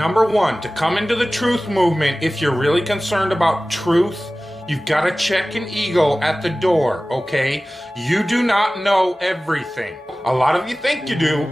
number one, to come into the truth movement, if you're really concerned about truth, you've got to check an ego at the door, okay? You do not know everything. A lot of you think you do,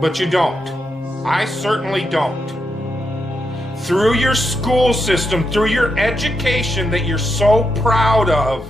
but you don't. I certainly don't. Through your school system, through your education that you're so proud of,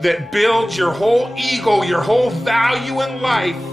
that builds your whole ego, your whole value in life,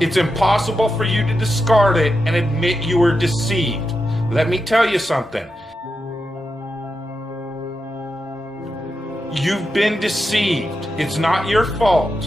it's impossible for you to discard it and admit you were deceived. Let me tell you something. You've been deceived. It's not your fault.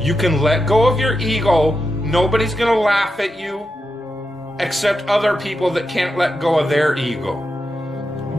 You can let go of your ego. Nobody's gonna laugh at you except other people that can't let go of their ego.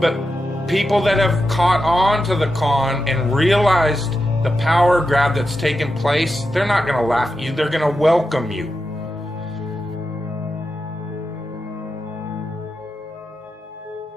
But people that have caught on to the con and realized the power grab that's taken place, they're not gonna laugh at you, they're gonna welcome you.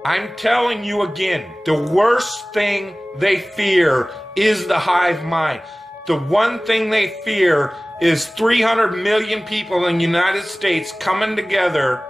I'm telling you again, the worst thing they fear is the hive mind. The one thing they fear is 300 million people in the United States coming together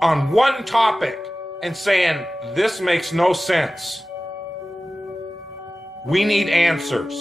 on one topic and saying, this makes no sense. We need answers.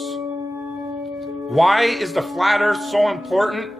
Why is the flat earth so important?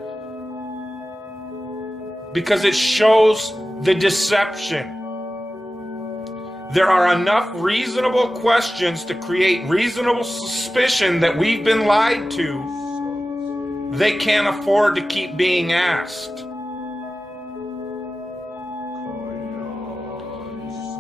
Because it shows the deception. There are enough reasonable questions to create reasonable suspicion that we've been lied to. They can't afford to keep being asked.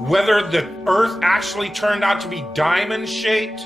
Whether the earth actually turned out to be diamond-shaped,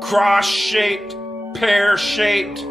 cross-shaped, pear-shaped,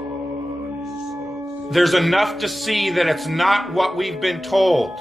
there's enough to see that it's not what we've been told.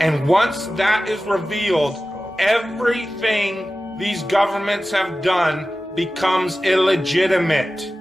And once that is revealed, everything these governments have done becomes illegitimate.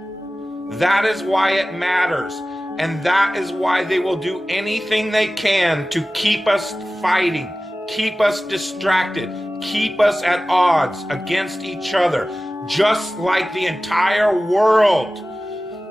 That is why it matters. And that is why they will do anything they can to keep us fighting, keep us distracted, keep us at odds against each other, just like the entire world.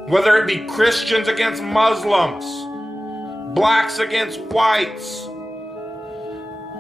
Whether it be Christians against Muslims, blacks against whites,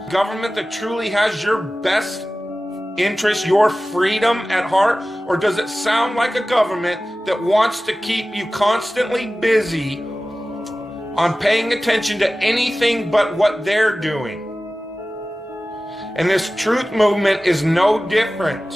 government that truly has your best interest, your freedom at heart? Or does it sound like a government that wants to keep you constantly busy on paying attention to anything but what they're doing? And this truth movement is no different.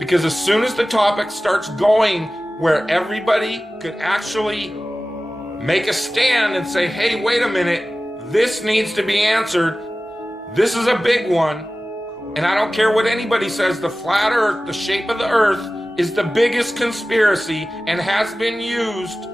Because as soon as the topic starts going where everybody could actually make a stand and say, hey, wait a minute, this needs to be answered. This is a big one. And I don't care what anybody says, the flat earth, the shape of the earth, is the biggest conspiracy and has been used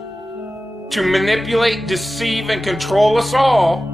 to manipulate, deceive, and control us all.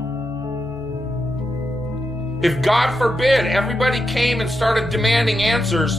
If God forbid everybody came and started demanding answers,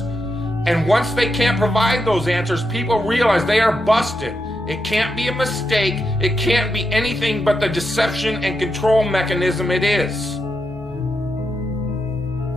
and once they can't provide those answers, people realize they are busted. It can't be a mistake. It can't be anything but the deception and control mechanism it is.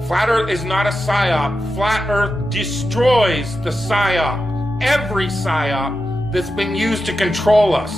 Flat Earth is not a psyop. Flat Earth destroys the psyop. Every psyop that's been used to control us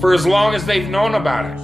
for as long as they've known about it.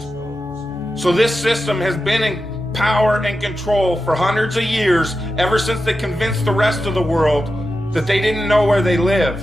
So this system has been in power and control for hundreds of years, ever since they convinced the rest of the world that they didn't know where they live,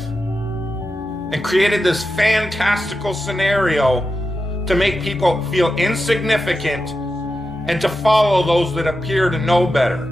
and created this fantastical scenario to make people feel insignificant and to follow those that appear to know better,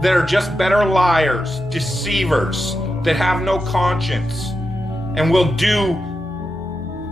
that are just better liars, deceivers, that have no conscience, and will do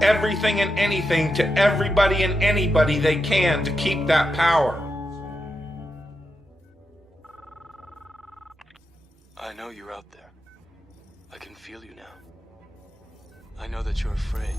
everything and anything to everybody and anybody they can to keep that power. I know you're out there. I can feel you now. I know that you're afraid.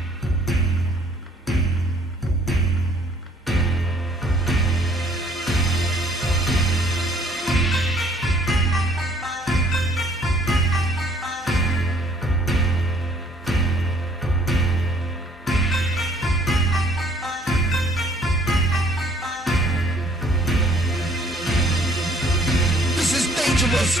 dangerous.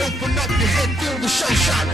Open up your head, feel the shell shock.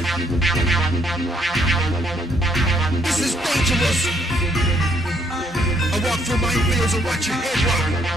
This is dangerous. I walk through minefields and watch your head rock.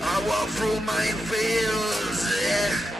I walk through minefields, yeah.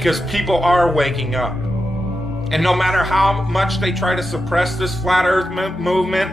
Because people are waking up. And no matter how much they try to suppress this flat earth movement,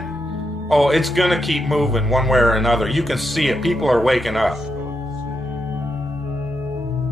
oh, it's gonna keep moving one way or another. You can see it. People are waking up.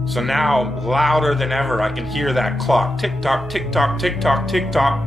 So now, louder than ever, I can hear that clock. Tick-tock, tick-tock, tick-tock, tick-tock.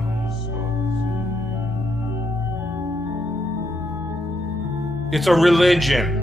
It's a religion.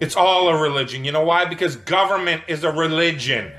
It's all a religion. You know why? Because government is a religion.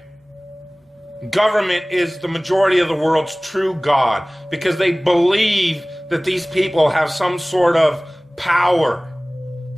Government is the majority of the world's true God. Because they believe that these people have some sort of power.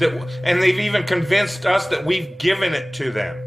And they've even convinced us that we've given it to them.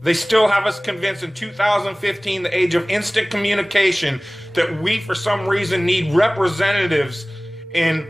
They still have us convinced in 2015, the age of instant communication, that we, for some reason, need representatives in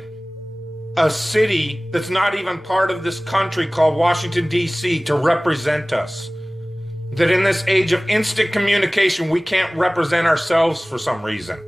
a city that's not even part of this country called Washington, D.C. to represent us. That in this age of instant communication, we can't represent ourselves for some reason.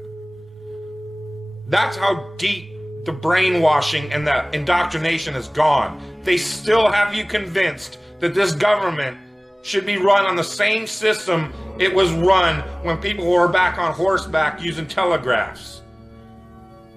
That's how deep the brainwashing and the indoctrination has gone. They still have you convinced that this government should be run on the same system it was run when people were back on horseback using telegraphs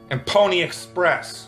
and Pony Express.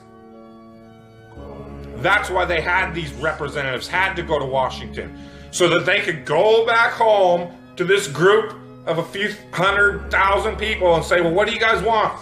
That's why they had these representatives, had to go to Washington, so that they could go back home to this group of a few 100,000 people and say, well, what do you guys want?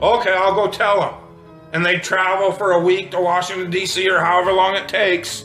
Okay, I'll go tell them. And they travel for a week to Washington, D.C. or however long it takes.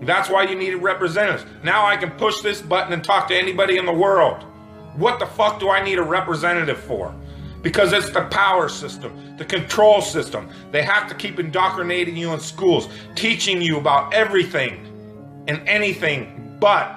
That's why you needed representatives. Now I can push this button and talk to anybody in the world. What the fuck do I need a representative for? Because it's the power system, the control system. They have to keep indoctrinating you in schools, teaching you about everything and anything but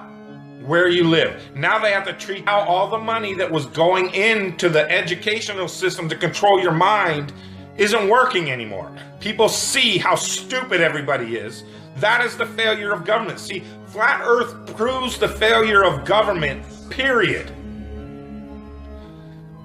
where you live. Now they have to treat out all the money that was going into the educational system to control your mind isn't working anymore. People see how stupid everybody is. That is the failure of government. See, flat earth proves the failure of government, period.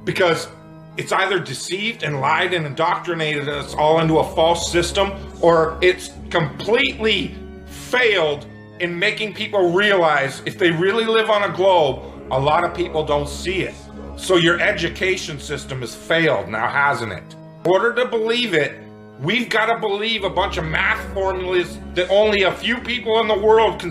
Because it's either deceived and lied and indoctrinated us all into a false system, or it's completely failed in making people realize if they really live on a globe, a lot of people don't see it. So your education system has failed now, hasn't it? In order to believe it, we've got to believe a bunch of math formulas that only a few people in the world can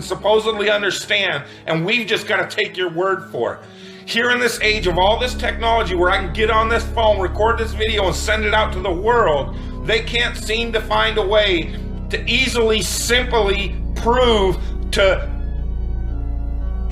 supposedly understand, and we've just got to take your word for it. Here in this age of all this technology where I can get on this phone, record this video, and send it out to the world, they can't seem to find a way to easily, simply prove to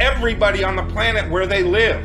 everybody on the planet where they live.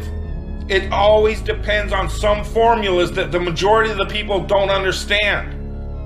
It always depends on some formulas that the majority of the people don't understand.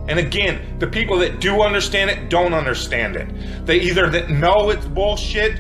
And again, the people that do understand it don't understand it. They either that know it's bullshit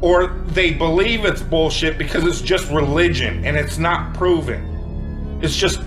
or they believe it's bullshit because it's just religion and it's not proven. It's just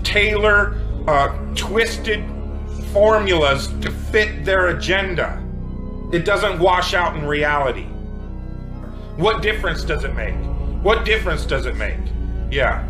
twisted formulas to fit their agenda. It doesn't wash out in reality. What difference does it make? What difference does it make? Yeah,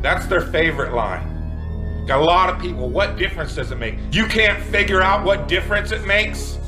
that's their favorite line. Got a lot of people, what difference does it make? You can't figure out what difference it makes?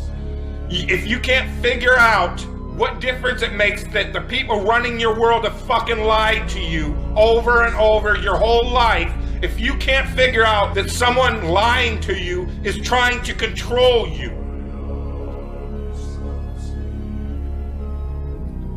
If you can't figure out what difference it makes that the people running your world have fucking lied to you over and over your whole life, if you can't figure out that someone lying to you is trying to control you,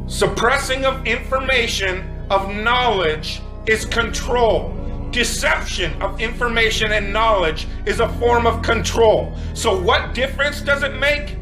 suppressing of information, of knowledge, is control. Deception of information and knowledge is a form of control. So what difference does it make?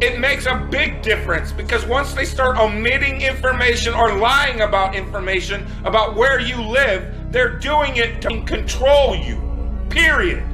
It makes a big difference, because once they start omitting information or lying about information about where you live, they're doing it to control you, period.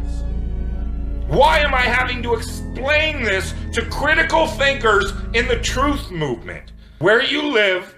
Why am I having to explain this to critical thinkers in the truth movement? Where you live,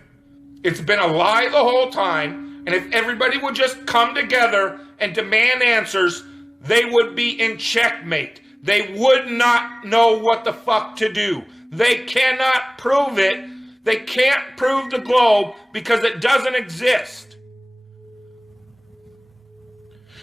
it's been a lie the whole time. And if everybody would just come together and demand answers, they would be in checkmate. They would not know what the fuck to do. They cannot prove it. They can't prove the globe because it doesn't exist.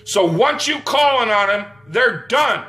So once you call on them, they're done.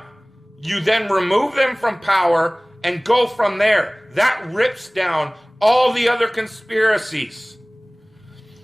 You then remove them from power and go from there. That rips down all the other conspiracies.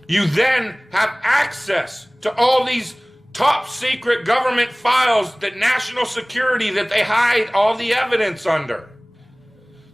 You then have access to all these top secret government files, that national security that they hide all the evidence under.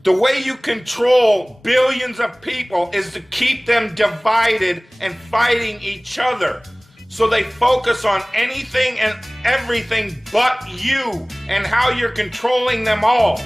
The way you control billions of people is to keep them divided and fighting each other. So they focus on anything and everything but you and how you're controlling them all.